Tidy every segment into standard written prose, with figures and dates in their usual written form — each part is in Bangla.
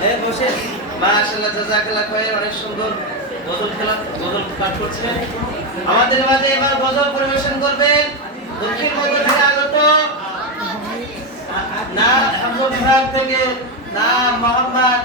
বসে মাশাআল্লাহ জাযাকাল্লাহ খায়ের অনেক সুন্দর গজল পাঠ করছেন। আমাদের মাঝে এবার গজল পরিবেশন করবেন দক্ষিণবঙ্গ থেকে আগত নাম হামজা বিভাগ থেকে নাম মোহাম্মদ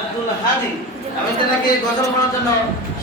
আব্দুল হাদি। আমি তাকে গজল পড়ার জন্য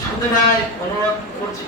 সুদে ভাই অনুরোধ করছি।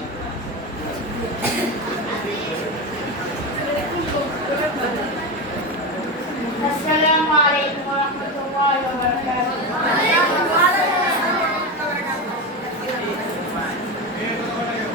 আসসালামু আলাইকুম ওয়া রাহমাতুল্লাহি ওয়া বারাকাতুহু।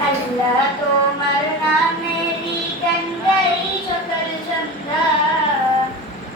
আল্লাহ তোমার নামেরই গান গাই সকাল সন্ধ্যা,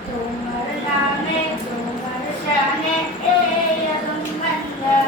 তোমার নামে তোমার শানে এই আদম বান্দা।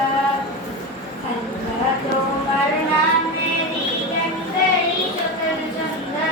আল্লাহ তোমার নামেরই গান গাই সকাল সন্ধ্যা,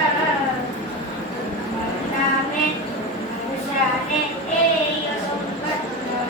তোমার নামে তোমার শানে এই আদম বান্দা।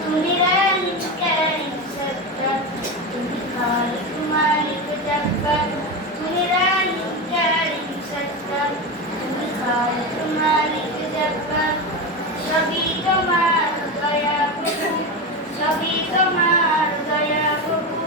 তুমি রাহিম কারিম সত্তার, তুমি খালিক মালিক জব্বার। তুমি রাহিম কারিম সত্তার, তুমি খালিক মালিক জব্বার। সবই তোমার দয়া প্রভু, সবই তোমার দয়া প্রভু,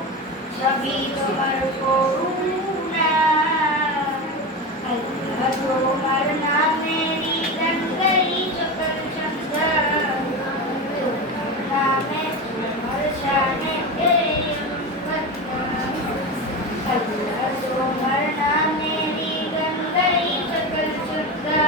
সবই তোমার করুণা। আল্লাহ তোমার নামেরই গান গাই সকাল সন্ধ্যা, তোমার নামে তোমার শানে এই বান্দা। আল্লাহ তোমার নামেরই গান গাই সকাল সন্ধ্যা,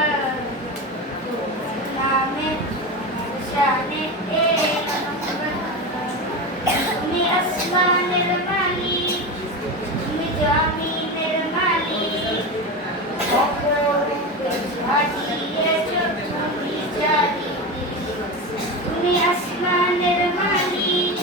তোমার নামে তোমার শানে এই বান্দা। তুমি আসমানের মালিক, তুমি জমিনের মালিক, অপরূপে সাজিয়েছ তুমি চারিদিক। তুমি আসমানের মালিক,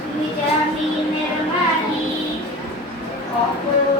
তুমি জমিনের মালিক, অপরূপে